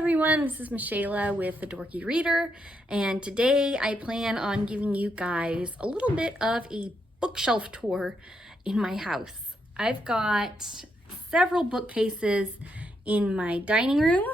everyone, this is Michaela with the Dorky Reader, and today I plan on giving you guys a little bit of a bookshelf tour in my house. I've got several bookcases in my dining room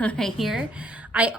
right here. I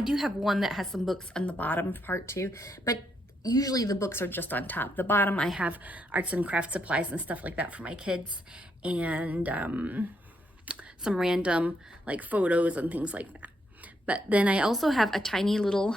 do have one that has some books on the bottom part too, but usually the books are just on top. The bottom I have arts and craft supplies and stuff like that for my kids, and some random like photos and things like that. But then I also have a tiny little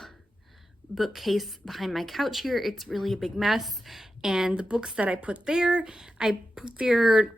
bookcase behind my couch here. It's really a big mess, and the books that I put there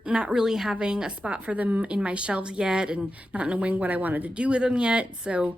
not really having a spot for them in my shelves yet and not knowing what I wanted to do with them yet, so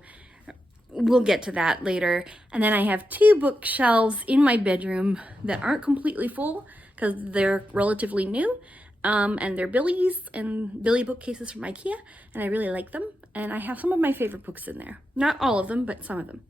we'll get to that later. And then I have two bookshelves in my bedroom that aren't completely full because they're relatively new. And they're Billy bookcases from IKEA, and I really like them. And I have some of my favorite books in there. Not all of them, but some of them.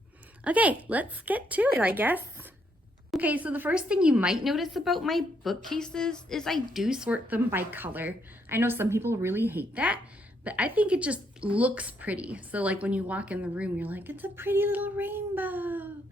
Okay, let's get to it, I guess. Okay, so the first thing you might notice about my bookcases is I do sort them by color. I know some people really hate that, but I think it just looks pretty. So like when you walk in the room, you're like, it's a pretty little rainbow.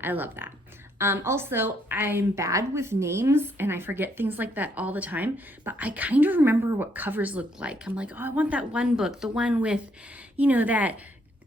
I love that. Also, I'm bad with names and I forget things like that all the time, but I kind of remember what covers look like. I'm like, oh, I want that one book, the one with, the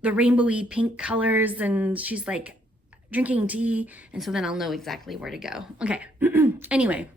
rainbowy pink colors, and she's like drinking tea. And so then I'll know exactly where to go. Okay. Anyway,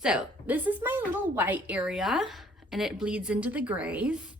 so this is my little white area and it bleeds into the grays.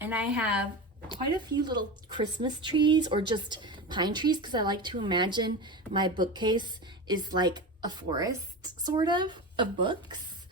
And I have quite a few little Christmas trees or just pine trees, because I like to imagine my bookcase is like a forest sort of books.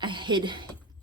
I hid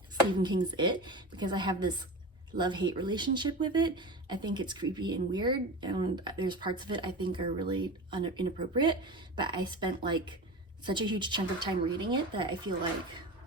Stephen King's It because I have this love-hate relationship with it. I think it's creepy and weird, and there's parts of it I think are really inappropriate, but I spent like such a huge chunk of time reading it that I feel like,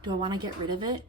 do I want to get rid of it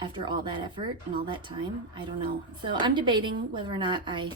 after all that effort and all that time? I don't know. So I'm debating whether or not I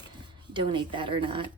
donate that or not,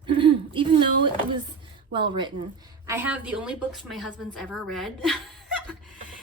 even though it was well written. I have the only books my husband's ever read,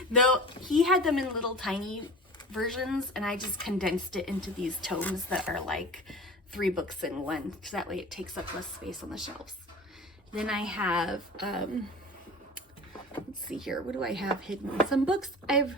though he had them in little tiny versions, and I just condensed it into these tomes that are like 3 books in one, because that way it takes up less space on the shelves. Then I have, let's see here, what do I have hidden? Some books I've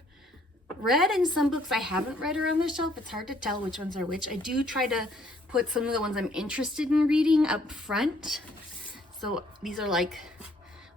read and some books I haven't read are on the shelf. It's hard to tell which ones are which. I do try to put some of the ones I'm interested in reading up front. So these are like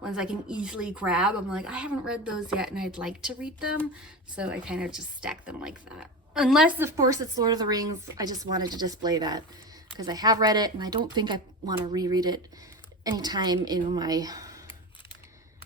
ones I can easily grab. I'm like, I haven't read those yet and I'd like to read them. So I kind of just stack them like that. Unless, of course, it's Lord of the Rings. I just wanted to display that because I have read it and I don't think I want to reread it anytime in my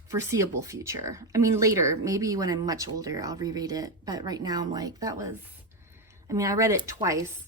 foreseeable future. I mean, later, maybe when I'm much older, I'll reread it. But right now I'm like, I read it twice.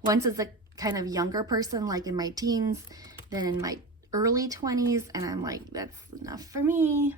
Once as a kind of younger person, like in my teens, then in my early 20s, and I'm like, that's enough for me.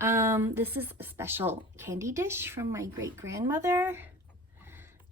This is a special candy dish from my great-grandmother.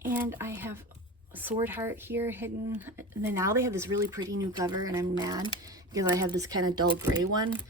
And I have a sword heart here hidden. And then now they have this really pretty new cover, and I'm mad because I have this kind of dull gray one.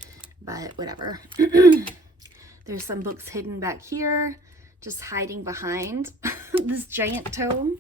But whatever. There's some books hidden back here, just hiding behind this giant tome.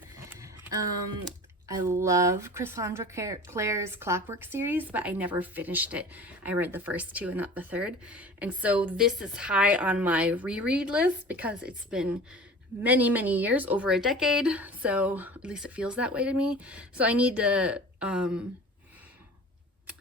I love Cassandra Clare's Clockwork series, but I never finished it. I read the first 2 and not the 3rd. And so this is high on my reread list because it's been many, many years, over a decade. So at least it feels that way to me. So I need to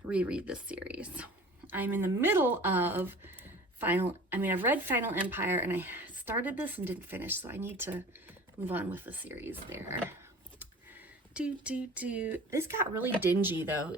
reread this series. I'm in the middle of I've read Final Empire, and I started this and didn't finish, so I need to move on with the series there. This got really dingy though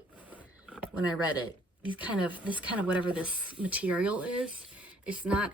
when I read it. This kind of whatever this material is, it's not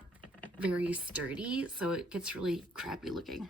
very sturdy, so it gets really crappy looking.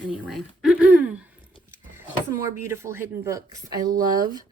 Anyway, some more beautiful hidden books. I love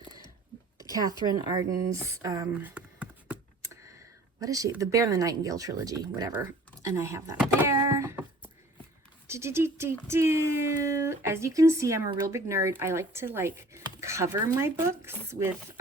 Catherine Arden's what is she? The Bear and the Nightingale trilogy, whatever. And I have that there. As you can see, I'm a real big nerd. I like to cover my books with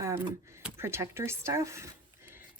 protector stuff.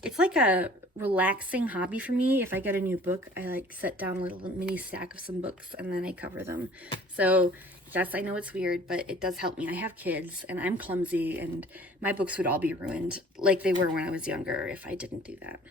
It's like a relaxing hobby for me. If I get a new book, I set down a little mini stack of some books and then I cover them. So Yes, I know it's weird, but it does help me. I have kids and I'm clumsy and my books would all be ruined like they were when I was younger if I didn't do that.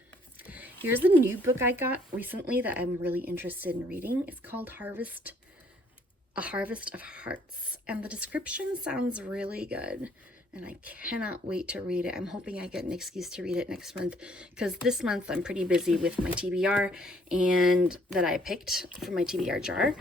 Here's the new book I got recently that I'm really interested in reading. It's called A Harvest of Hearts. And the description sounds really good. And I cannot wait to read it. I'm hoping I get an excuse to read it next month because this month I'm pretty busy with my TBR and that I picked from my TBR jar.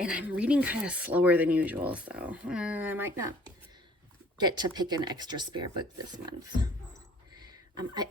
And I'm reading kind of slower than usual, so I might not get to pick an extra spare book this month.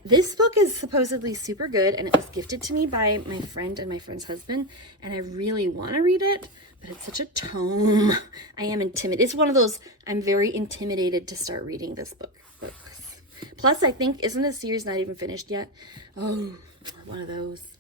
This book is supposedly super good, and it was gifted to me by my friend and my friend's husband, and I really want to read it, but it's such a tome. I am intimidated. It's one of those, I'm very intimidated to start reading this books. Plus, I think, isn't the series not even finished yet? Oh, one of those.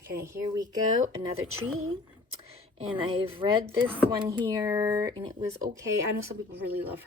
Okay, here we go. Another tree. And I've read this one here, and it was okay. I know some people really love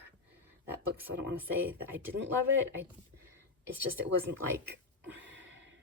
that book, so I don't want to say that I didn't love it. It's just it wasn't, like,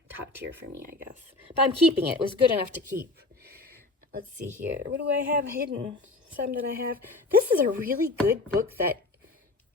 top tier for me, I guess. But I'm keeping it. It was good enough to keep. Let's see here. What do I have hidden? Some that I have. This is a really good book that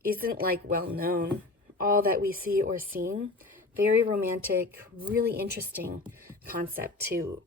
isn't, like, well-known. All That We See or Seen. Very romantic, really interesting concept, too.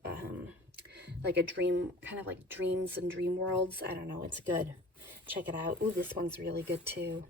Like a dream, kind of like dreams and dream worlds. I don't know, it's good. Check it out. Ooh, this one's really good too.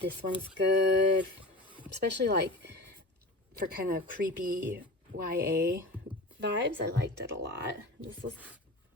This one's good, especially like for kind of creepy YA vibes. I liked it a lot. This was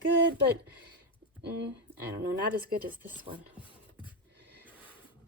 good, but I don't know, not as good as this one.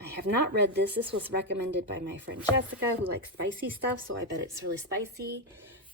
I have not read this. This was recommended by my friend Jessica, who likes spicy stuff, so I bet it's really spicy.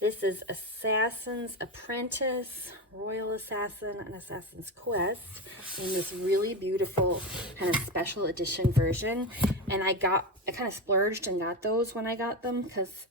This is Assassin's Apprentice, Royal Assassin, and Assassin's Quest in this really beautiful kind of special edition version. And I kind of splurged and got those when I got them because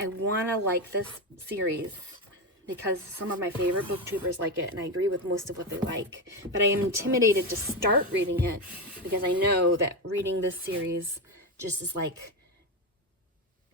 I want to like this series because some of my favorite booktubers like it, and I agree with most of what they like. But I am intimidated to start reading it because I know that reading this series just is like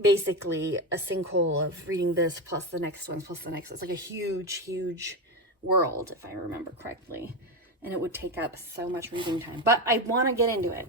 basically a sinkhole of reading this plus the next one plus the next. It's like a huge world, if I remember correctly. And it would take up so much reading time. But I want to get into it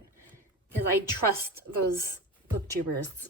because I trust those booktubers.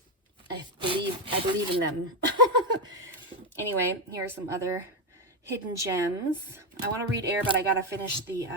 I believe in them. Anyway, here are some other hidden gems. I want to read Air, but I got to finish the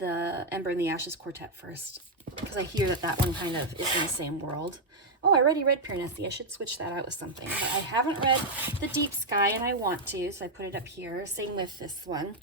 Ember and the Ashes Quartet first because I hear that one kind of is in the same world. Oh, I already read Pure Nessie. I should switch that out with something. But I haven't read The Deep Sky, and I want to, so I put it up here. Same with this one.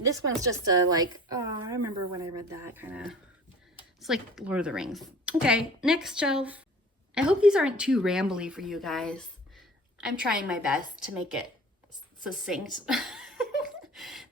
This one's just a, like, oh, I remember when I read that, kind of. It's like Lord of the Rings. Okay, next shelf. I hope these aren't too rambly for you guys. I'm trying my best to make it succinct.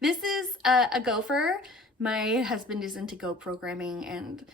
This is a gopher. My husband is into Go programming and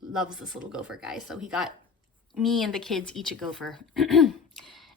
loves this little gopher guy, so he got me and the kids each a gopher.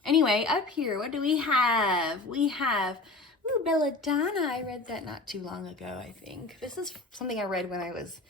Anyway, up here, what do we have? We have, ooh, Belladonna. I read that not too long ago, I think. This is something I read when I was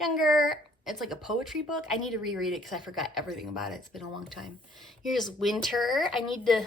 younger. It's like a poetry book. I need to reread it because I forgot everything about it. It's been a long time. Here's Winter. I need to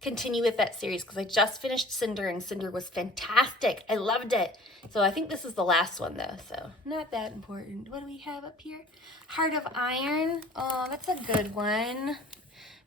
continue with that series because I just finished Cinder, and Cinder was fantastic. I loved it. So I think this is the last one though, so not that important. What do we have up here? Heart of Iron. Oh, that's a good one.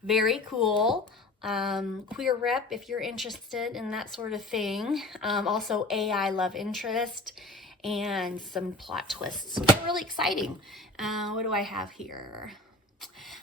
Very cool. Queer rep if you're interested in that sort of thing. Also AI love interest and some plot twists, which are really exciting. What do I have here?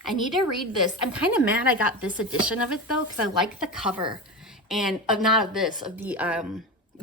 I need to read this. I'm kind of mad I got this edition of it though, because I like the cover, and not of this, of the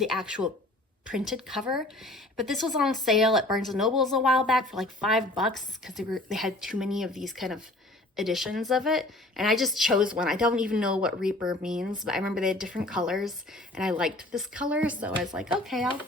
actual printed cover. But this was on sale at Barnes & Noble's a while back for like $5 because they had too many of these kind of editions of it, and I just chose one. I don't even know what Reaper means, but I remember they had different colors, and I liked this color, so I was like, okay, I'll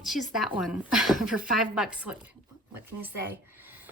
choose that one for $5. What can you say?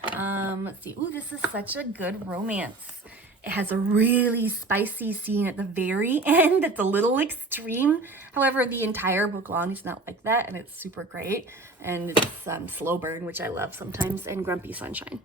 Let's see. Ooh, this is such a good romance. It has a really spicy scene at the very end. It's a little extreme. However, the entire book long is not like that, and it's super great. And it's slow burn, which I love sometimes, and Grumpy Sunshine.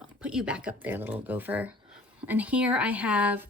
I'll put you back up there, little gopher. And here I have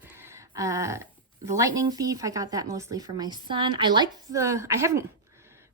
The Lightning Thief, I got that mostly for my son. I haven't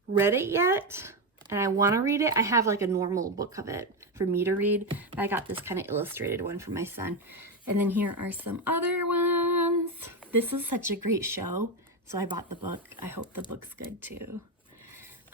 read it yet, and I want to read it. I have like a normal book of it for me to read. I got this kind of illustrated one for my son. And then here are some other ones. This is such a great show, so I bought the book. I hope the book's good too.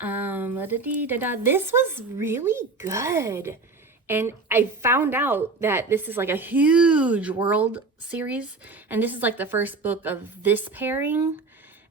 This was really good. And I found out that this is like a huge world series, and this is like the first book of this pairing,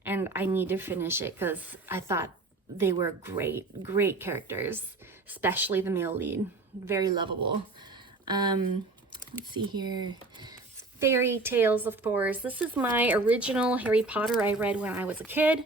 and I need to finish it because I thought they were great characters, especially the male lead. Very lovable. Let's see here. Fairy tales, of course. This is my original Harry Potter I read when I was a kid.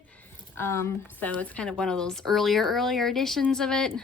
So it's kind of one of those earlier editions of it.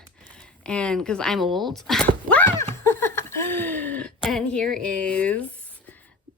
And because I'm old. And here is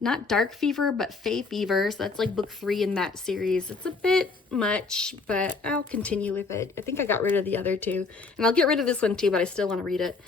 not Dark Fever, but Fae Fever. So that's like book 3 in that series. It's a bit much, but I'll continue with it. I think I got rid of the other 2. And I'll get rid of this one too, but I still want to read it.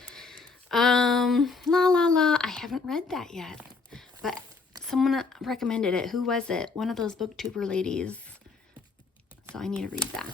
La La La. I haven't read that yet. But someone recommended it. Who was it? One of those booktuber ladies. So I need to read that.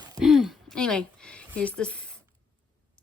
Anyway, here's this.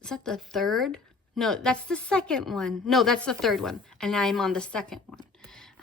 Is that the third? No, that's the second one. No, that's the third one. And I'm on the second one.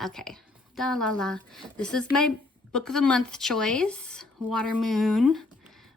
Okay. La La La. This is my book of the month choice. Water Moon.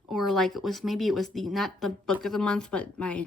Or like maybe it was not the book of the month, but my,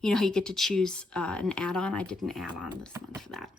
you know how you get to choose an add-on? I did an add-on this month for that.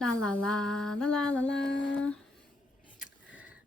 La La La. La La La La.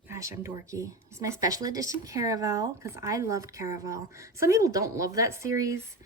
Gosh, I'm dorky. It's my special edition Caraval, because I loved Caraval. Some people don't love that series.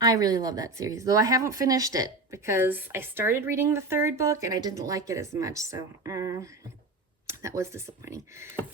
I really love that series, though I haven't finished it, because I started reading the 3rd book, and I didn't like it as much, so that was disappointing.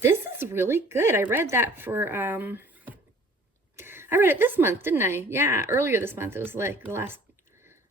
This is really good. I read that for, I read it this month, didn't I? Yeah, earlier this month. It was like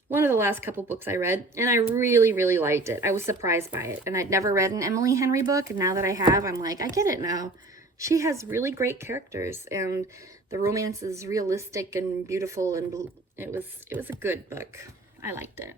one of the last couple books I read, and I really liked it. I was surprised by it, and I'd never read an Emily Henry book, and now that I have, I'm like, I get it now. She has really great characters, and the romance is realistic and beautiful, and it was a good book. I liked it.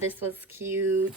This was cute.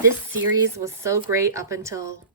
This series was so great up until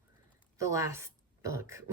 the last book.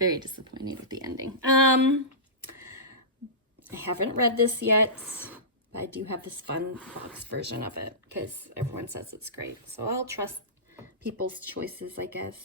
Very disappointing with the ending. I haven't read this yet, but I do have this fun box version of it because everyone says it's great. So I'll trust people's choices, I guess.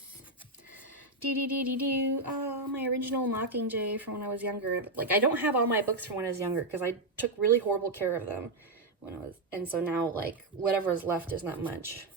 Oh, my original Mockingjay from when I was younger. Like, I don't have all my books from when I was younger because I took really horrible care of them when I was, and so now, like, whatever is left is not much.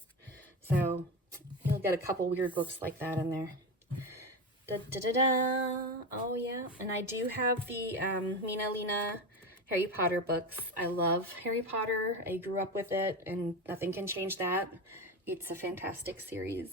So you'll get a couple weird books like that in there. Oh yeah, and I do have the Mina Lina Harry Potter books. I love Harry Potter. I grew up with it, and nothing can change that. It's a fantastic series.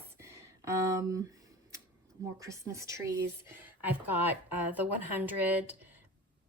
More Christmas trees. I've got the 100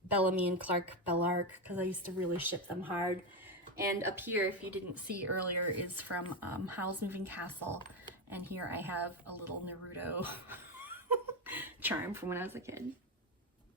Bellamy and Clark Bellark, because I used to really ship them hard. And up here, if you didn't see earlier, is from Howl's Moving Castle. And here I have a little Naruto charm from when I was a kid.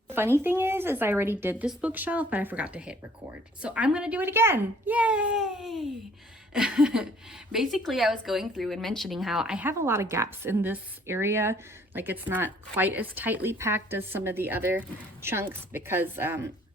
The funny thing is I already did this bookshelf, but I forgot to hit record. So I'm gonna do it again. Yay! Basically, I was going through and mentioning how I have a lot of gaps in this area. Like, it's not quite as tightly packed as some of the other chunks because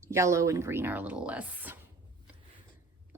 yellow and green are a little less.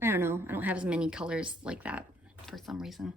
I don't know. I don't have as many colors like that for some reason.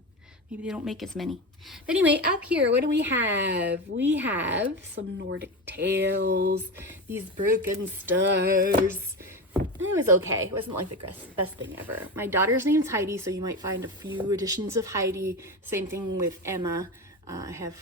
Maybe they don't make as many. But anyway, up here, what do we have? We have some Nordic Tales, these broken stars. It was okay. It wasn't like the best thing ever. My daughter's name's Heidi, so you might find a few editions of Heidi. Same thing with Emma. I have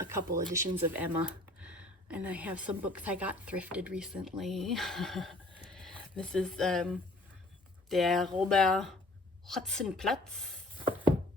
a couple editions of Emma. And I have some books I got thrifted recently. This is Der Robert Hotzenplotz.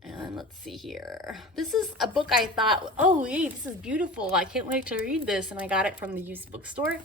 And let's see here. This is a book I thought, oh, yay, this is beautiful. I can't wait to read this. And I got it from the used bookstore.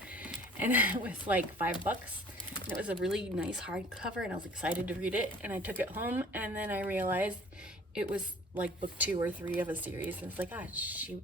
And it was like $5. And it was a really nice hardcover. And I was excited to read it. And I took it home. And then I realized it was like book 2 or 3 of a series. And it's like, ah, shoot.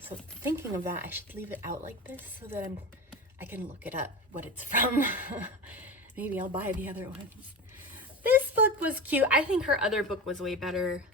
So thinking of that, I should leave it out like this so that I can look it up, what it's from. Maybe I'll buy the other ones. This book was cute. I think her other book was way better.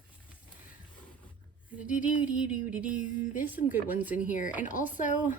There's some good ones in here. And also,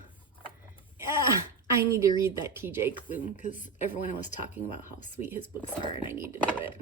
yeah, I need to read that TJ Klune because everyone was talking about how sweet his books are and I need to do it.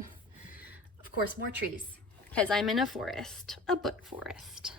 Of course, more trees because I'm in a forest, a book forest.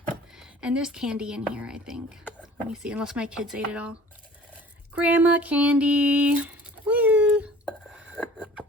And there's candy in here, I think. Let me see, unless my kids ate it all. Grandma candy. Woo!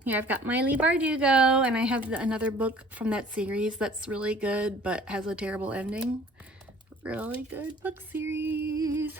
Here I've got Miley Bardugo, and I have another book from that series that's really good but has a terrible ending. Really good book series.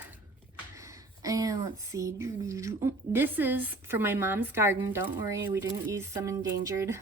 And let's see. This is from my mom's garden. Don't worry, we didn't use some endangered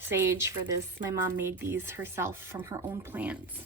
sage for this. My mom made these herself from her own plants.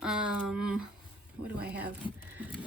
What do I have?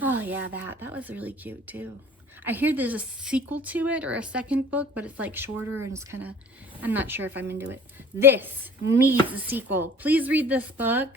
Oh yeah, that was really cute too. I hear there's a sequel to it or a second book, but it's like shorter and it's kind of, I'm not sure if I'm into it. This needs a sequel. Please read this book.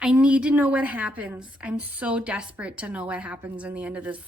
I need to know what happens. I'm so desperate to know what happens in the end of this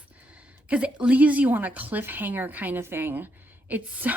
because it leaves you on a cliffhanger kind of thing. It's so,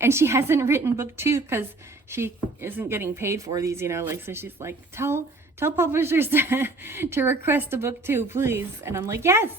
and she hasn't written book 2 because she isn't getting paid for these, you know, like, so she's like, tell publishers to request a book 2, please. And I'm like, yes,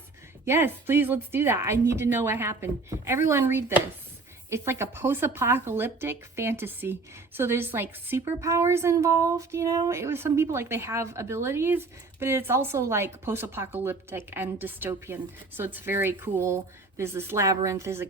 please, let's do that. I need to know what happened. Everyone read this. It's like a post-apocalyptic fantasy. So there's like superpowers involved, you know? It was some people like they have abilities, but it's also like post-apocalyptic and dystopian. So it's very cool. There's this labyrinth. There's a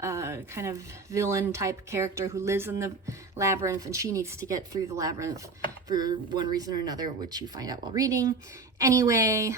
kind of villain type character who lives in the labyrinth and she needs to get through the labyrinth for one reason or another, which you find out while reading. Anyway,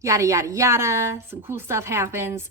yada yada yada, some cool stuff happens,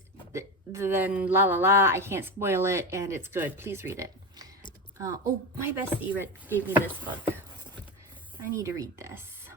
then la la la, I can't spoil it, and it's good. Please read it. Oh, my bestie gave me this book. I need to read this.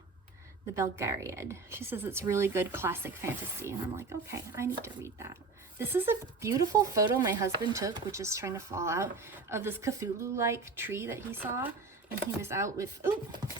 The Belgariad. She says it's really good classic fantasy, and I'm like, okay, I need to read that. This is a beautiful photo my husband took, which is trying to fall out, of this Cthulhu-like tree that he saw, and he was out with,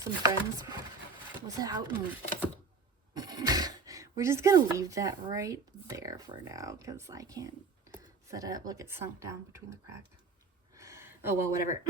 some friends. Was it out in... We're just going to leave that right there for now because I can't set it up. Look, it's sunk down between the cracks. Oh, well, whatever.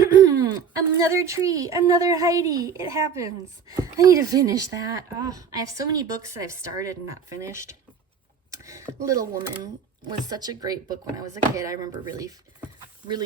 Another tree, another Heidi. It happens. I need to finish that. Oh, I have so many books that I've started and not finished. Little Woman was such a great book when I was a kid. I remember really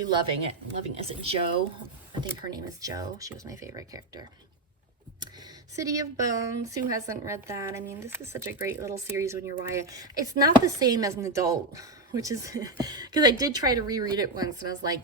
loving it. Is it Jo? I think her name is Jo. She was my favorite character. City of Bones, who hasn't read that? I mean, this is such a great little series when you're YA. It's not the same as an adult, which is, because I did try to reread it once, and I was like,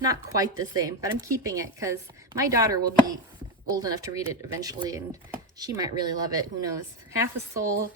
not quite the same, but I'm keeping it, because my daughter will be old enough to read it eventually, and she might really love it, who knows. Half a Soul,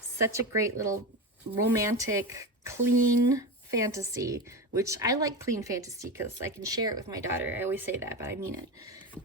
such a great little romantic, clean fantasy, which I like clean fantasy, because I can share it with my daughter. I always say that, but I mean it.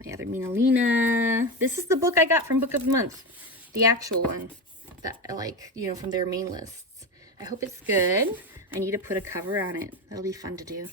My other Minalina. This is the book I got from Book of the Month. The actual one that I like, you know, from their main lists. I hope it's good. I need to put a cover on it. That'll be fun to do.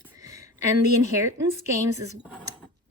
And The Inheritance Games is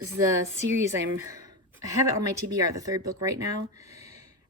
the series I have it on my TBR, the 3rd book right now.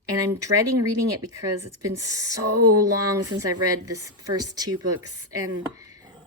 And I'm dreading reading it because it's been so long since I've read this first 2 books. And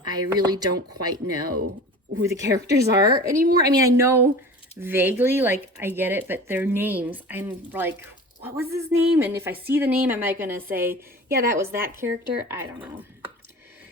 I really don't quite know who the characters are anymore. I mean, I know vaguely, like, I get it, but their names, I'm like, what was his name? And if I see the name, am I gonna say, yeah, that was that character? I don't know.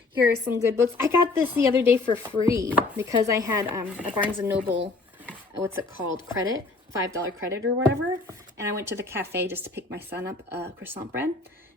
Here are some good books. I got this the other day for free because I had a Barnes & Noble, what's it called, credit, $5 credit or whatever, and I went to the cafe just to pick my son up a croissant bread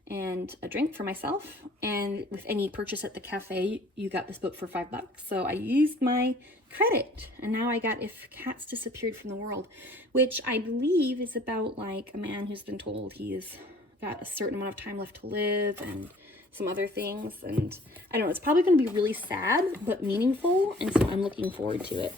and a drink for myself, and with any purchase at the cafe, you got this book for $5. So I used my credit, and now I got If Cats Disappeared from the World, which I believe is about like a man who's been told he's got a certain amount of time left to live and some other things, and I don't know, it's probably going to be really sad but meaningful, and so I'm looking forward to it.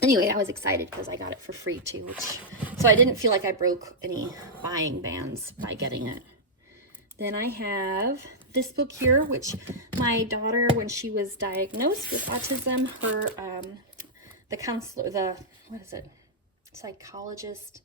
Anyway, I was excited because I got it for free too, so I didn't feel like I broke any buying bans by getting it. Then I have this book here, which my daughter, when she was diagnosed with autism, her, the counselor, psychiatrist,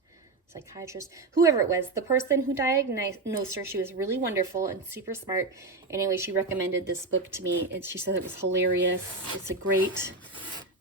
whoever it was, the person who diagnosed her, she was really wonderful and super smart. Anyway, she recommended this book to me, and she said it was hilarious. It's a great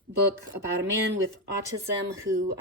book about a man with autism who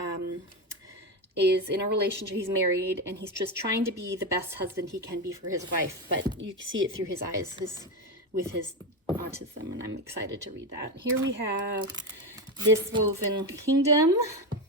is in a relationship. He's married, and he's just trying to be the best husband he can be for his wife, but you see it through his eyes with his autism, and I'm excited to read that. Here we have This Woven Kingdom.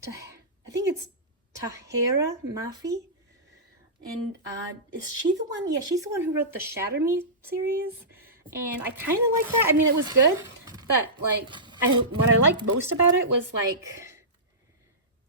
I think it's Tahera Mafi. And is she the one? Yeah, she's the one who wrote the Shatter Me series. And I kind of like that. I mean, it was good, but like, what I liked most about it was like,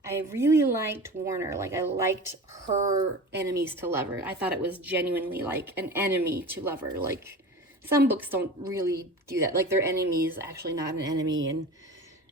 I really liked Warner. Like, I liked her enemies to lover. I thought it was genuinely like an enemy to lover. Like, some books don't really do that. Like, their enemy is actually not an enemy, and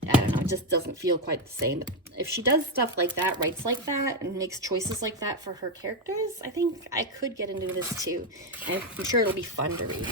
I don't know, it just doesn't feel quite the same. But if she does stuff like that, writes like that, and makes choices like that for her characters, I think I could get into this too. And I'm sure it'll be fun to read.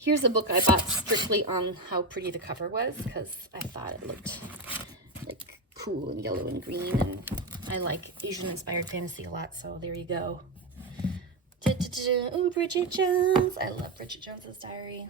Here's a book I bought strictly on how pretty the cover was, because I thought it looked like cool and yellow and green, and I like Asian-inspired fantasy a lot, so there you go. Oh, Bridget Jones. I love Bridget Jones's Diary.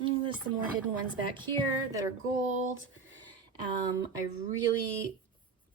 There's some more hidden ones back here that are gold. I really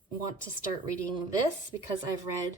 want to start reading this because I've read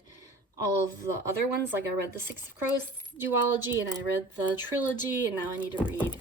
all of the other ones. Like, I read the Six of Crows duology, and I read the trilogy, and now I need to read,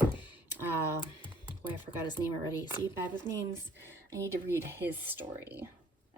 boy, I forgot his name already. See, bad with names. I need to read his story.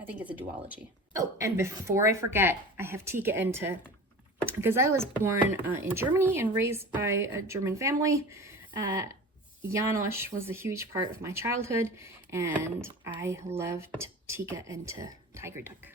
I think it's a duology. Oh, and before I forget, I have Tika Ente, because I was born in Germany and raised by a German family. Janosch was a huge part of my childhood, and I loved Tika Ente, Tiger Duck.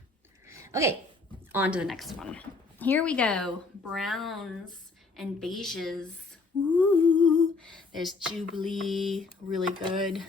Okay, on to the next one. Here we go. Browns and beiges. Woo! There's Jubilee, really good,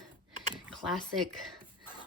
classic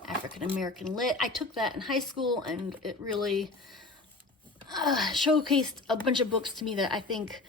African-American lit. I took that in high school, and it really showcased a bunch of books to me that I think,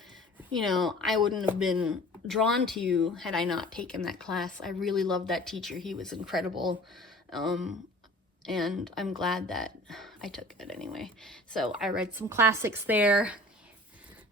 you know, I wouldn't have been drawn to had I not taken that class. I really loved that teacher. He was incredible. And I'm glad that I took it anyway. So I read some classics there,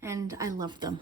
and I loved them.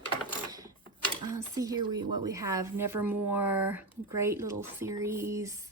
See here what we have. Nevermore, great little series.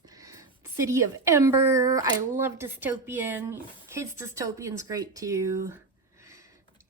City of Ember, I love dystopian. Kids dystopian's great too.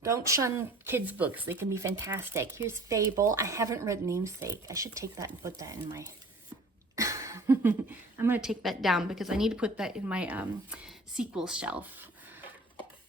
Don't shun kids' books. They can be fantastic. Here's Fable. I haven't read Namesake. I should take that and put that in my... I'm going to take that down because I need to put that in my sequel shelf.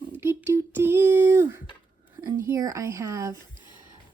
And here I have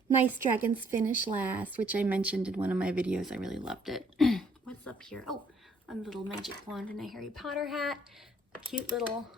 Nice Dragons Finish Last, which I mentioned in one of my videos. I really loved it. What's up here? Oh, a little magic wand and a Harry Potter hat. A cute little...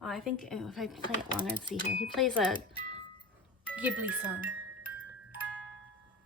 Oh, I think if I play it longer, let's see here. He plays a Ghibli song.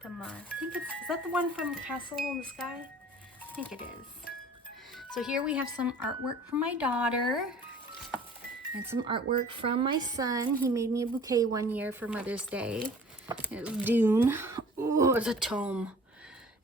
Come on. I think it's, is that the one from Castle in the Sky? I think it is. So here we have some artwork from my daughter and some artwork from my son. He made me a bouquet one year for Mother's Day. It was Dune. Ooh, it's a tome.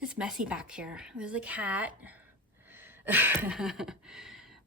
It's messy back here. There's a cat.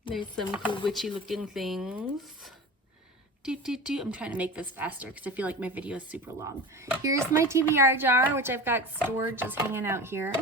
There's some cool witchy looking things. I'm trying to make this faster because I feel like my video is super long. Here's my TBR jar, which I've got stored just hanging out here.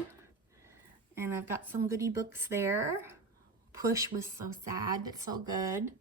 And I've got some goodie books there. Push was so sad, but so good.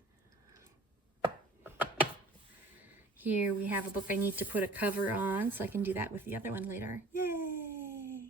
Here we have a book I need to put a cover on, so I can do that with the other one later. Yay!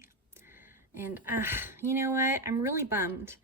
And you know what? I'm really bummed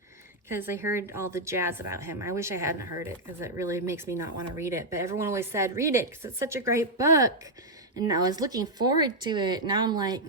because I heard all the jazz about him. I wish I hadn't heard it because it really makes me not want to read it. But everyone always said, read it because it's such a great book. And I was looking forward to it. Now I'm like,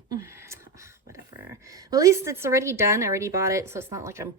whatever. Well, at least it's already done. I already bought it, so it's not like I'm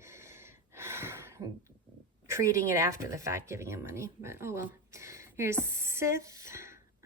creating it after the fact, giving him money. But oh well. Here's Sith.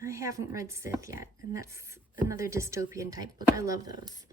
I haven't read Sith yet. And that's another dystopian type book. I love those.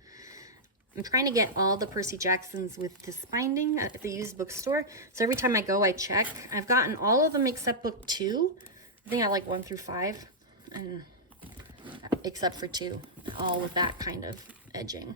I'm trying to get all the Percy Jacksons with this binding at the used bookstore. So every time I go, I check. I've gotten all of them except book 2. I think I like 1 through 5. And except for 2. All with that kind of edging.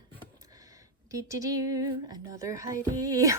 Another Heidi.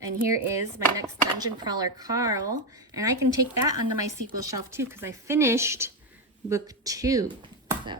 And here is my next Dungeon Crawler, Carl. And I can take that onto my sequel shelf too because I finished book 2. So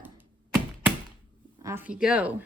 off you go.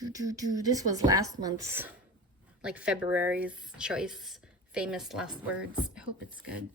This was last month's like February's Choice, Famous Last Words. I hope it's good.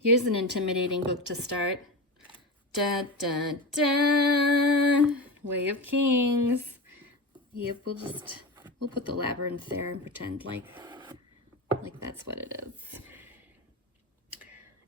Here's an intimidating book to start. Da da da. Way of Kings. Yep, we'll put the labyrinth there and pretend like that's what it is.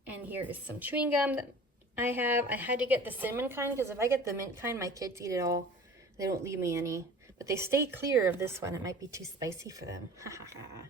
And here is some chewing gum that I have. I had to get the cinnamon kind because if I get the mint kind, my kids eat it all. They don't leave me any. But they stay clear of this one. It might be too spicy for them. Ha ha ha.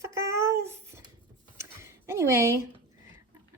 Suckers. Anyway,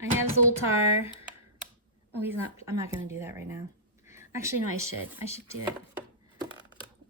I have Zoltar. Oh, he's not. I'm not going to do that right now. Actually, no, I should. I should do it.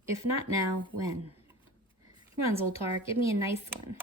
If not now, when? Come on, Zoltar. Give me a nice one.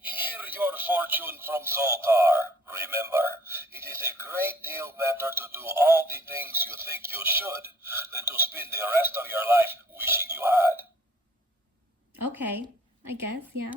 Hear your fortune from Zoltar. Remember, it is a great deal better to do all the things you think you should than to spend the rest of your life wishing you had. Okay, I guess, yeah.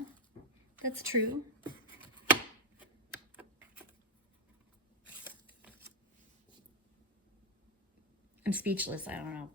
That's true. I'm speechless, I don't know.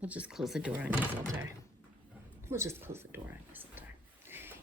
We'll just close the door on you, Zoltar. We'll just close the door on you, Zoltar.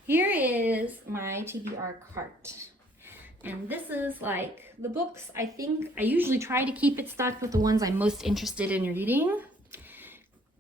Here is my TBR cart. And this is like the books. I think I usually try to keep it stocked with the ones I'm most interested in reading.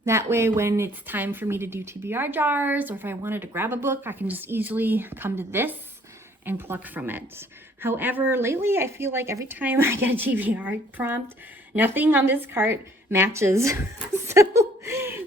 That way, when it's time for me to do TBR jars, or if I wanted to grab a book, I can just easily come to this and pluck from it. However, lately, I feel like every time I get a TBR prompt, nothing on this cart matches.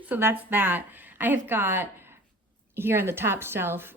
so that's that. I have got here on the top shelf,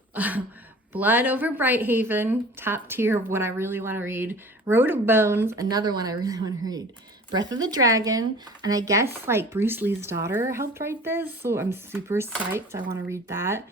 Blood Over Brighthaven, top tier of what I really want to read. Road of Bones, another one I really want to read. Breath of the Dragon, and I guess like Bruce Lee's daughter helped write this, so I'm super psyched. I want to read that.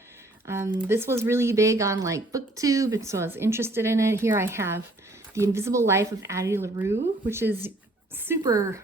This was really big on like BookTube, and so I was interested in it. Here I have The Invisible Life of Addie LaRue, which is super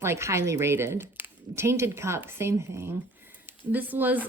like highly rated. Tainted Cup, same thing. This was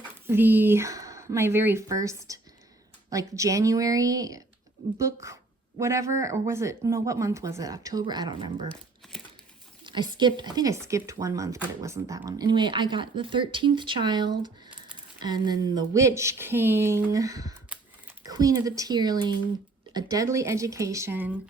my very first like January book, whatever, or was it, no, what month was it? October? I don't remember. I think I skipped 1 month, but it wasn't that one. Anyway, I got The 13th Child, and then The Witch King, Queen of the Tearling, A Deadly Education,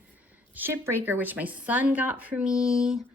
Shipbreaker, which my son got for me,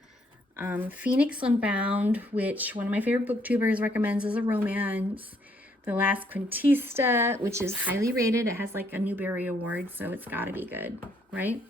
Phoenix Unbound, which one of my favorite booktubers recommends as a romance, The Last Quintista, which is highly rated. It has like a Newbery Award, so it's got to be good, right?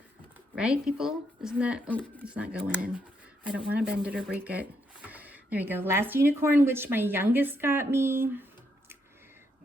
Right, people? Isn't that? Oh, it's not going in. I don't want to bend it or break it. There we go. Last Unicorn, which my youngest got me.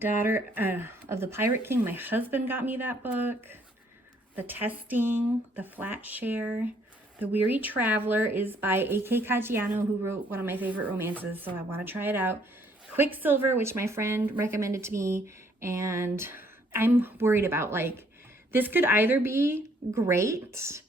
Daughter of the Pirate King. My husband got me that book. The Testing, The Flat Share. The Weary Traveler is by A.K. Caggiano, who wrote one of my favorite romances, so I want to try it out. Quicksilver, which my friend recommended to me, and I'm worried about, like, this could either be great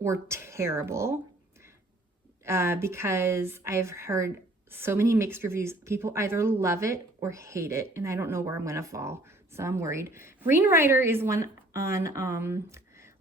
or terrible, because I've heard so many mixed reviews. People either love it or hate it, and I don't know where I'm going to fall, so I'm worried. Green Rider is one on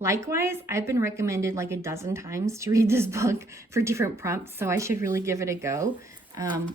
Likewise. I've been recommended like a dozen times to read this book for different prompts, so I should really give it a go.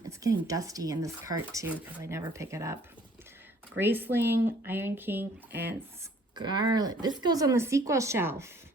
It's getting dusty in this cart too because I never pick it up. Graceling, Iron King, and Scarlet. This goes on the sequel shelf.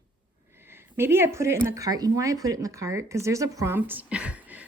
Maybe I put it in the cart. You know why I put it in the cart? Because there's a prompt.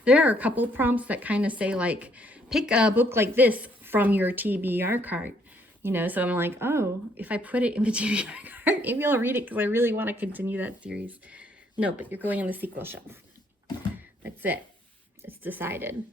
There are a couple prompts that kind of say like, pick a book like this from your TBR cart. You know, so I'm like, oh, if I put it in the TBR cart, maybe I'll read it because I really want to continue that series. No, but you're going on the sequel shelf. That's it. It's decided.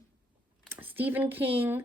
Stephen King,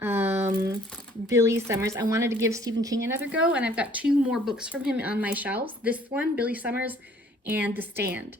Billy Summers. I wanted to give Stephen King another go, and I've got 2 more books from him on my shelves. This one, Billy Summers, and The Stand.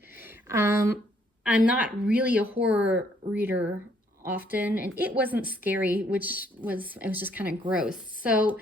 I'm not really a horror reader often, and it wasn't scary, it was just kind of gross. So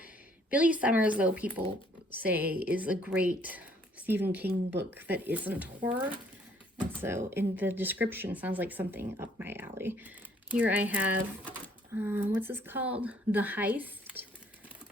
Billy Summers, though, people say is a great Stephen King book that isn't horror. And so in the description, it sounds like something up my alley. Here I have, what's this called? The Heist,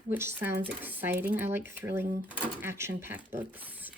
which sounds exciting. I like thrilling, action-packed books.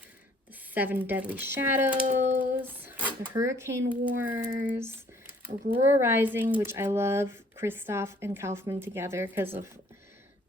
The 7 Deadly Shadows, The Hurricane Wars, Aurora Rising, which I love Kristoff and Kaufman together because of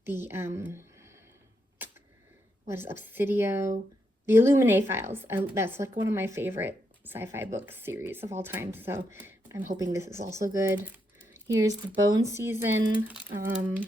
the, what is Obsidio? The Illuminae Files. That's like one of my favorite sci-fi book series of all time. So I'm hoping this is also good. Here's the Bone Season. And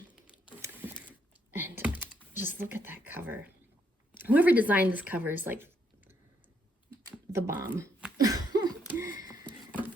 just look at that cover. Whoever designed this cover is like the bomb.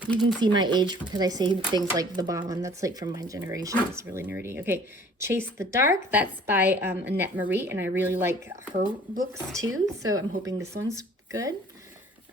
You can see my age because I say things like the bomb, and that's like from my generation. It's really nerdy. Okay, Chase the Dark. That's by Annette Marie, and I really like her books too, so I'm hoping this one's good.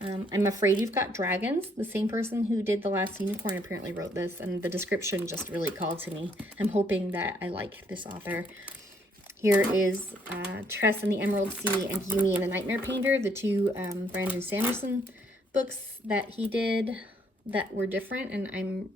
I'm Afraid You've Got Dragons. The same person who did The Last Unicorn apparently wrote this, and the description just really called to me. I'm hoping that I like this author. Here is Tress and the Emerald Sea and Yumi and the Nightmare Painter, the two Brandon Sanderson books that he did that were different, and I'm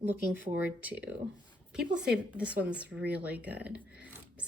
looking forward to. People say this one's really good.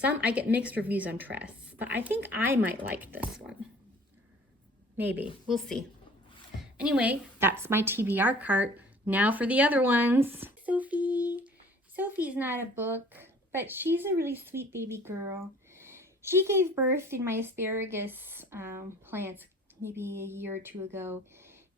I get mixed reviews on Tress, but I think I might like this one. Maybe. We'll see. Anyway, that's my TBR cart. Now for the other ones. Sophie. Sophie's not a book, but she's a really sweet baby girl. She gave birth in my asparagus plants maybe a year or two ago,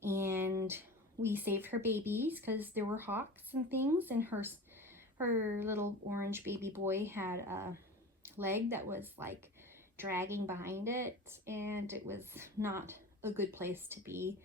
and we saved her babies because there were hawks and things, and her little orange baby boy had a leg that was like dragging behind it, and it was not a good place to be.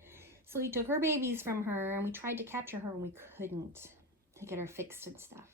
So we took her babies from her, and we tried to capture her, and we couldn't to get her fixed and stuff.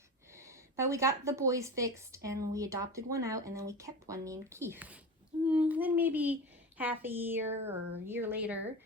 But we got the boys fixed, and we adopted one out, and then we kept one named Keith. Then maybe half a year or a year later,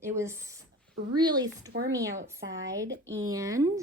it was really stormy outside, and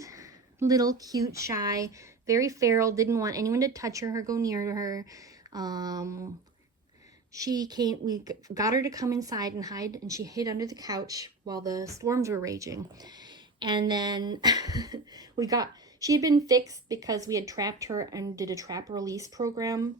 little cute, shy, very feral, didn't want anyone to touch her or go near her. We got her to come inside and hide, and she hid under the couch while the storms were raging. And then she had been fixed because we had trapped her and did a trap release program.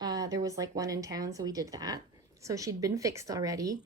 There was like one in town, so we did that. So she'd been fixed already.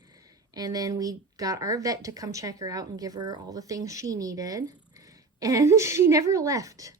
And then we got our vet to come check her out and give her all the things she needed. And she never left.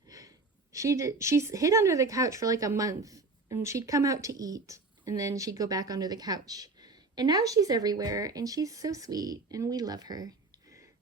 She's hid under the couch for like a month, and she'd come out to eat, and then she'd go back under the couch. And now she's everywhere, and she's so sweet, and we love her.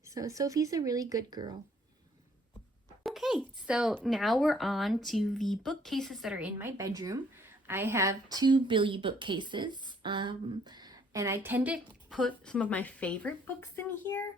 So Sophie's a really good girl. Okay, so now we're on to the bookcases that are in my bedroom. I have 2 Billy bookcases, and I tend to put some of my favorite books in here.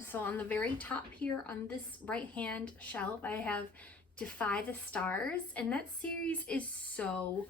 So on the very top here on this right hand shelf, I have Defy the Stars, and that series is so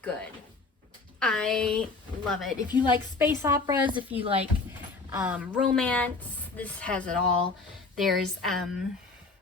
good. I love it. If you like space operas, if you like romance, this has it all. There's an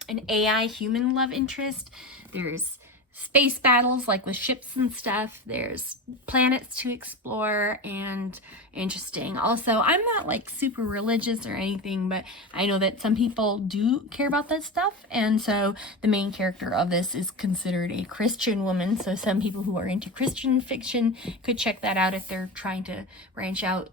AI human love interest. There's space battles like with ships and stuff. There's planets to explore, and interesting. Also, I'm not like super religious or anything, but I know that some people do care about that stuff, and so the main character of this is considered a Christian woman, so some people who are into Christian fiction could check that out if they're trying to branch out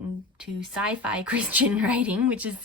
into sci-fi Christian writing, which is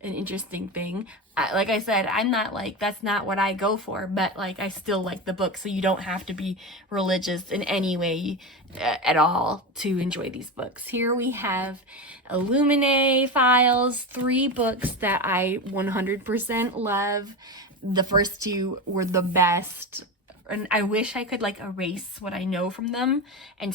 an interesting thing. Like I said, I'm not like, that's not what I go for, but like I still like the book, so you don't have to be religious in any way at all to enjoy these books. Here we have Illuminae Files, 3 books that I 100% love. The first 2 were the best, and I wish I could like erase what I know from them and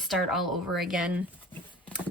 start all over again.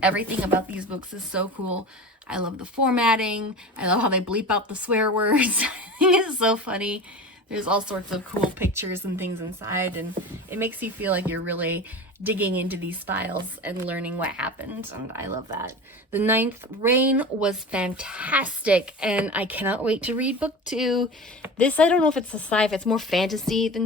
Everything about these books is so cool. I love the formatting. I love how they bleep out the swear words. I think it's so funny. There's all sorts of cool pictures and things inside, and it makes you feel like you're really digging into these files and learning what happened, and I love that. The Ninth Reign was fantastic, and I cannot wait to read book 2. This, I don't know if it's a sci-fi, it's more fantasy than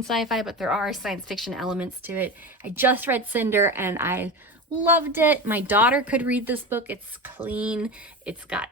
sci-fi, but there are science fiction elements to it. I just read Cinder, and I loved it. My daughter could read this book. It's clean. It's got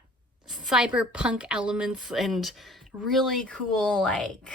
cyberpunk elements and really cool, like,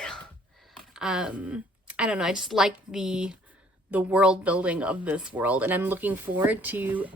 I don't know. I just like the world building of this world, and I'm looking forward to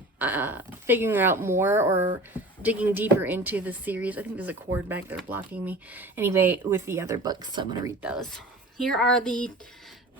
figuring out more or digging deeper into the series. I think there's a cord back there blocking me. Anyway, with the other books, so I'm going to read those. Here are the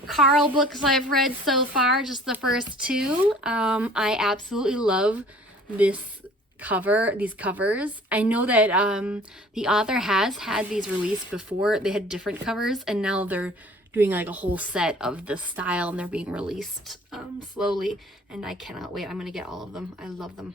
Carl books I've read so far, just the first two. I absolutely love these covers. I know that the author has had these released before. They had different covers, and now they're doing like a whole set of this style, and they're being released slowly, and I cannot wait. I'm gonna get all of them. I love them.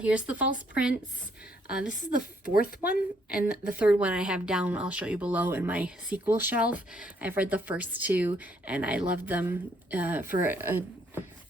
Here's the false prints. This is the fourth one, and the third one I have down. I'll show you below in my sequel shelf. I've read the first two, and I love them for a,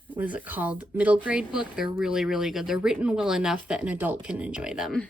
what is it called? Middle grade book. They're really, really good. They're written well enough that an adult can enjoy them.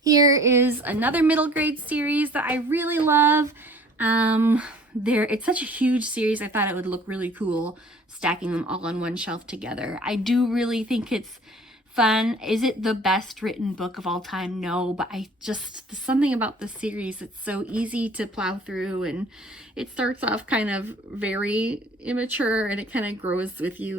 Here is another middle grade series that I really love. It's such a huge series. I thought it would look really cool stacking them all on one shelf together. I do really think it's fun. Is it the best written book of all time? No, but there's something about the series. It's so easy to plow through, and it starts off kind of very immature, and it kind of grows with you,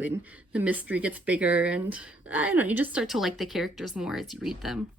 and the mystery gets bigger, and I don't know, you just start to like the characters more as you read them.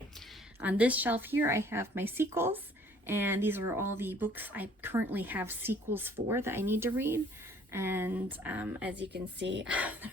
On this shelf here, I have my sequels, and these are all the books I currently have sequels for that I need to read. And as you can see,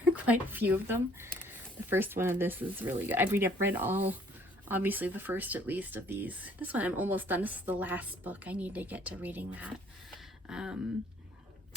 there are quite a few of them. The first one of this is really good. I've read all, obviously the first at least of these. This one I'm almost done. This is the last book. I need to get to reading that.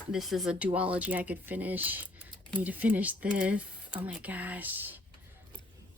This is a duology I could finish. I need to finish this. Oh my gosh.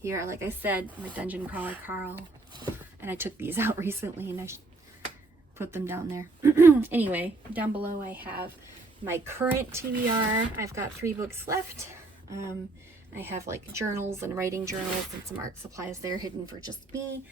Here, like I said, my Dungeon Crawler Carl. And I took these out recently, and I put them down there. Anyway, down below I have my current TBR. I've got 3 books left. I have like journals and writing journals and some art supplies there hidden for just me.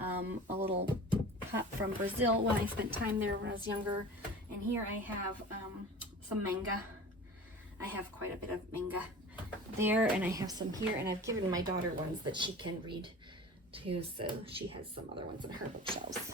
A little cup from Brazil when I spent time there when I was younger. And here I have some manga. I have quite a bit of manga there, and I have some here, and I've given my daughter ones that she can read too, so she has some other ones in her bookshelves.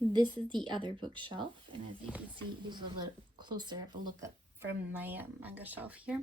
This is the other bookshelf, and as you can see, here's a little closer of a look up from my manga shelf here.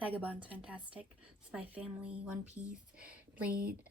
Vagabond's fantastic. Spy Family, One Piece, Blade,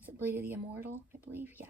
is it Blade of the Immortal, I believe? Yeah.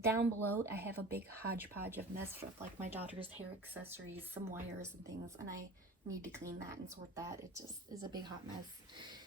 Down below, I have a big hodgepodge of mess stuff, like my daughter's hair accessories, some wires and things, and I need to clean that and sort that. It just is a big hot mess.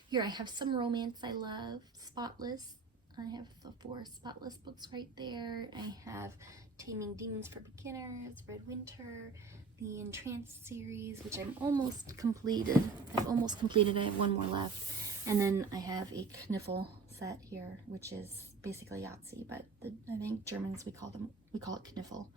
Here I have some romance I love. Spotless. I have the 4 Spotless books right there. I have Taming Demons for Beginners, Red Winter, the Entranced series, which I'm almost completed. I've almost completed. I have 1 more left. And then I have a Kniffle set here, which is basically Yahtzee, but I think Germans, we call it Kniffle.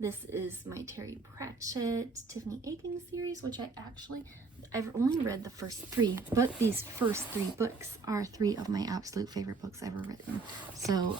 This is my Terry Pratchett, Tiffany Aiken series, which I've only read the first 3, but these first 3 books are 3 of my absolute favorite books ever written. So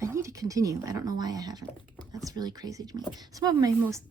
I need to continue. I don't know why I haven't. That's really crazy to me. Some of my most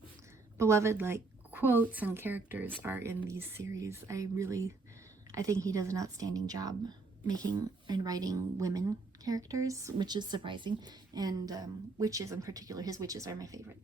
beloved quotes and characters are in these series. I think he does an outstanding job making and writing women characters, which is surprising, and witches in particular. His witches are my favorite.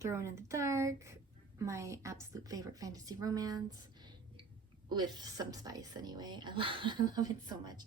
Thrown in the Dark, my absolute favorite fantasy romance, with some spice anyway. I love it so much.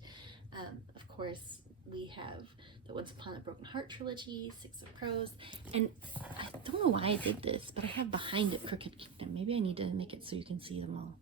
Of course, we have the Once Upon a Broken Heart trilogy, 6 of Crows, and I don't know why I did this, but I have behind it Crooked Kingdom. Maybe I need to make it so you can see them all.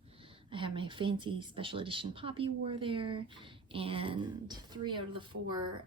I have my fancy special edition Poppy War there, and 3 out of the 4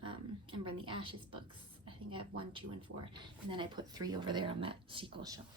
Ember in the Ashes books. I think I have 1, 2, and 4, and then I put 3 over there on that sequel shelf.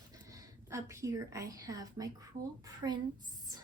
Up here I have my Cruel Prince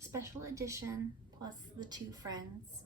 special edition, plus the 2 friends.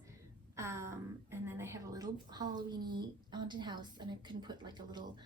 And then I have a little Halloween-y haunted house, and I can put like a little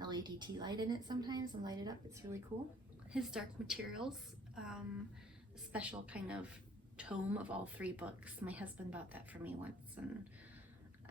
LED tea light in it sometimes and light it up. It's really cool. His Dark Materials, a special kind of tome of all 3 books. My husband bought that for me once, and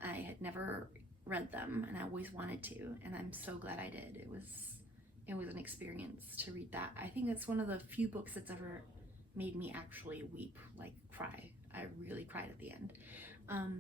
I had never read them, and I always wanted to, and I'm so glad I did. It was an experience to read that. I think it's one of the few books that's ever made me actually weep, like cry. I really cried at the end.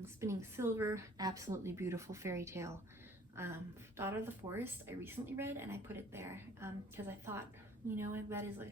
Spinning Silver, absolutely beautiful fairy tale. Daughter of the Forest, I recently read, and I put it there because I thought, that is a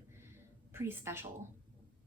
pretty special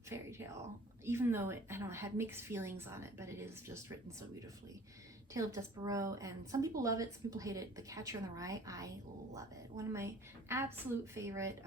fairy tale. Even though it had mixed feelings on it, but it is just written so beautifully. Tale of Despereaux, and some people love it, some people hate it. The Catcher in the Rye, I love it. One of my absolute favorite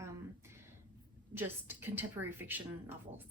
just contemporary fiction novels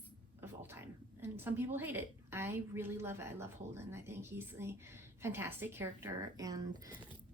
of all time. And some people hate it. I really love it. I love Holden. I think he's a fantastic character, and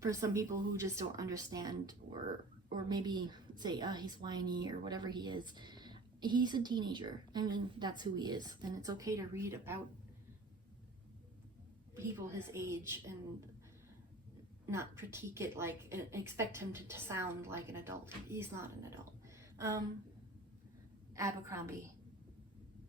for some people who just don't understand or maybe say, oh, he's whiny or whatever he is, he's a teenager. I mean, that's who he is, and it's okay to read about people his age and not critique it like, expect him to sound like an adult. He's not an adult. Abercrombie,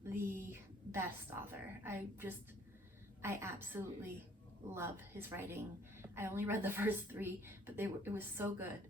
the best author. I absolutely love his writing. I only read the first 3, but it was so good.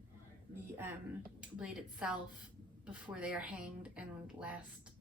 The Blade itself, Before They Are Hanged, and Last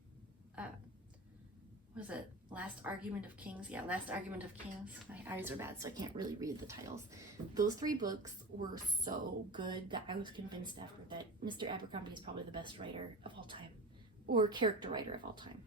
Argument of Kings? Yeah, Last Argument of Kings. My eyes are bad, so I can't really read the titles. Those 3 books were so good that I was convinced after that Mr. Abercrombie is probably the best writer of all time, or character writer of all time,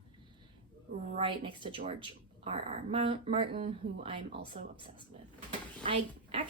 right next to George R.R. Martin, who I'm also obsessed with.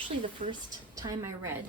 The first time I read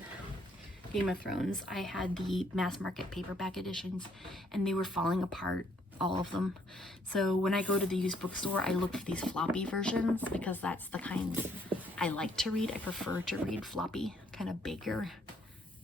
Game of Thrones, I had the mass market paperback editions, and they were falling apart, all of them. So when I go to the used bookstore, I look for these floppy versions, because that's the kind I like to read. I prefer to read floppy, kind of bigger,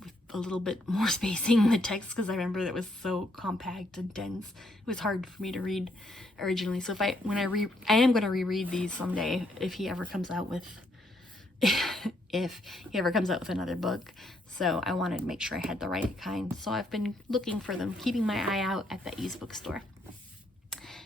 with a little bit more spacing in the text, because I remember that was so compact and dense. It was hard for me to read originally. So I am going to reread these someday if he ever comes out with another book. So I wanted to make sure I had the right kind. So I've been looking for them, keeping my eye out at that used bookstore.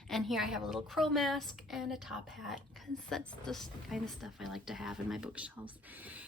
And here I have a little crow mask and a top hat, because that's the kind of stuff I like to have in my bookshelves.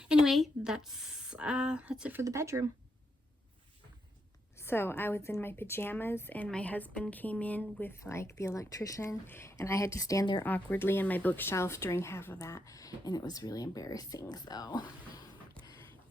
Anyway, that's it for the bedroom. So I was in my pajamas, and my husband came in with like the electrician, and I had to stand there awkwardly in my bookshelf during half of that, and it was really embarrassing, so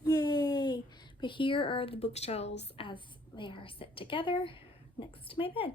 yay. But here are the bookshelves as they are set together next to my bed,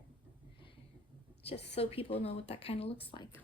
just so people know what that kind of looks like.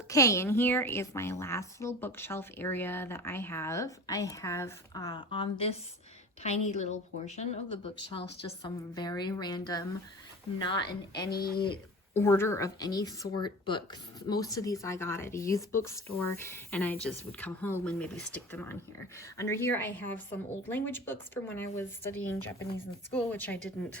Okay, and here is my last little bookshelf area that I have. I have on this tiny little portion of the bookshelves just some very random, not in any order of any sort, books. Most of these I got at a used bookstore, and I just would come home and maybe stick them on here. Under here I have some old language books from when I was studying Japanese in school, which I didn't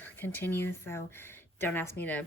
continue, so don't ask me to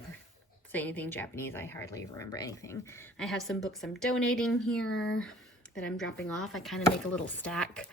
say anything Japanese. I hardly remember anything. I have some books I'm donating here that I'm dropping off. I kind of make a little stack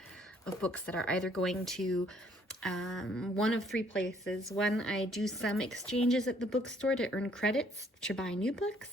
of books that are either going to one of 3 places. One, I do some exchanges at the bookstore to earn credits to buy new books.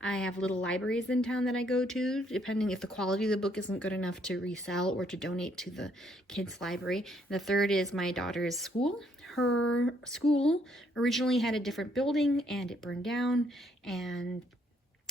I have little libraries in town that I go to, depending if the quality of the book isn't good enough to resell or to donate to the kids' library. And the third is my daughter's school. Her school originally had a different building, and it burned down, and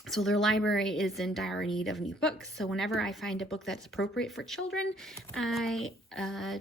so their library is in dire need of new books. So whenever I find a book that's appropriate for children, I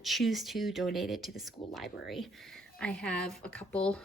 choose to donate it to the school library. I have a couple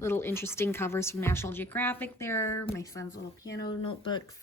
little interesting covers from National Geographic there, my son's little piano notebooks,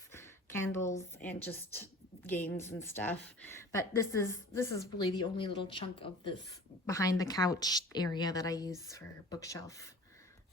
candles, and just games and stuff. But this is really the only little chunk of this behind the couch area that I use for bookshelf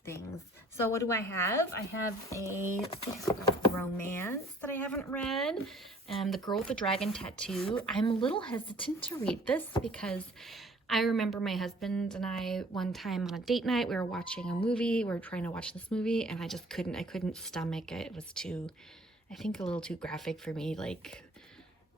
things. So what do I have? I have a romance that I haven't read. The Girl with the Dragon Tattoo. I'm a little hesitant to read this because I remember my husband and I one time on a date night, we were watching a movie. We were trying to watch this movie, and I couldn't stomach it. It was too, I think, a little too graphic for me. Like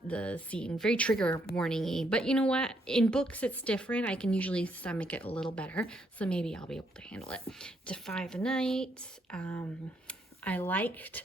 the scene, very trigger warning-y. But you know what? In books, it's different. I can usually stomach it a little better, so maybe I'll be able to handle it. Defy the Night. I liked,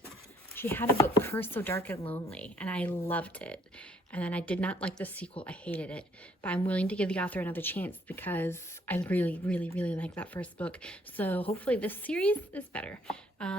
she had a book, Cursed So Dark and Lonely, and I loved it. And then I did not like the sequel. I hated it. But I'm willing to give the author another chance because I really, really, really like that first book. So hopefully this series is better.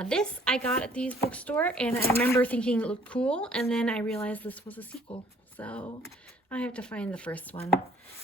This I got at the used bookstore, and I remember thinking it looked cool, and then I realized this was a sequel. So I have to find the first one.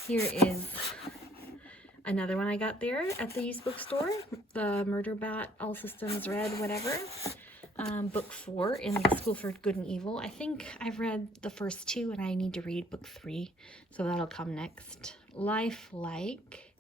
Here is another one I got there at the used bookstore. The Murder Bat, All Systems Red, whatever. book 4 in the School for Good and Evil. I think I've read the first 2 and I need to read book 3, so that'll come next. Lifelike.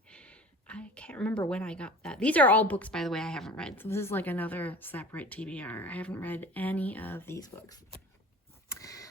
I can't remember when I got that. These are all books, by the way, I haven't read, so this is like another separate TBR. I haven't read any of these books.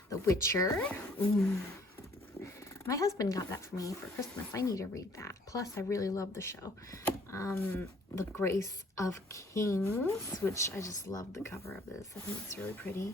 The Witcher. Ooh. My husband got that for me for Christmas. I need to read that. Plus, I really love the show. The Grace of Kings, which I just love the cover of this. I think it's really pretty.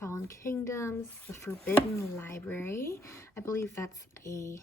Fallen Kingdoms, The Forbidden Library. I believe that's a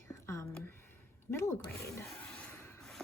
middle grade.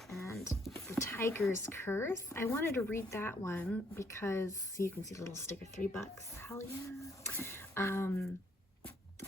And The Tiger's Curse. I wanted to read that one because you can see the little sticker, $3. Hell yeah.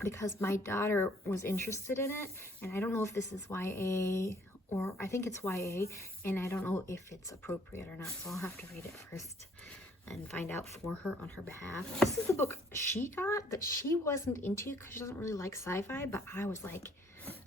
Because my daughter was interested in it, and I don't know if this is YA, or I think it's YA, and I don't know if it's appropriate or not, so I'll have to read it first and find out for her on her behalf. This is the book she got that she wasn't into because she doesn't really like sci-fi, but I was like,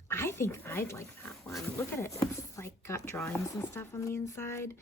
I think I'd like that one. Look at it. It's like got drawings and stuff on the inside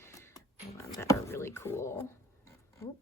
that are really cool. Oh.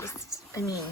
Just, I mean,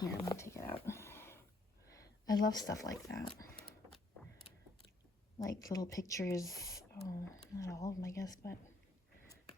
here, let me take it out. I love stuff like that. Like little pictures. Oh, not all of them, I guess, but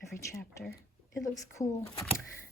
every chapter. It looks cool.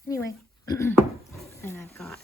Anyway, and I've got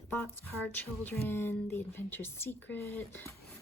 The Boxcar Children, The Inventor's Secret.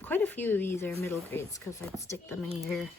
Quite a few of these are middle grades because I'd stick them in here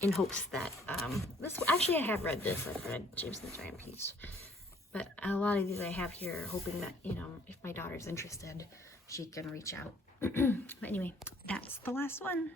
in hopes that this. Actually, I have read this. I've read James and the Giant Peach, but a lot of these I have here, hoping that, you know, if my daughter's interested, she can reach out. But anyway, that's the last one.